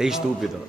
Sei stupido.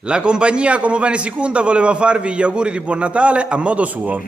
La compagnia Come Pane Secunda voleva farvi gli auguri di buon Natale a modo suo.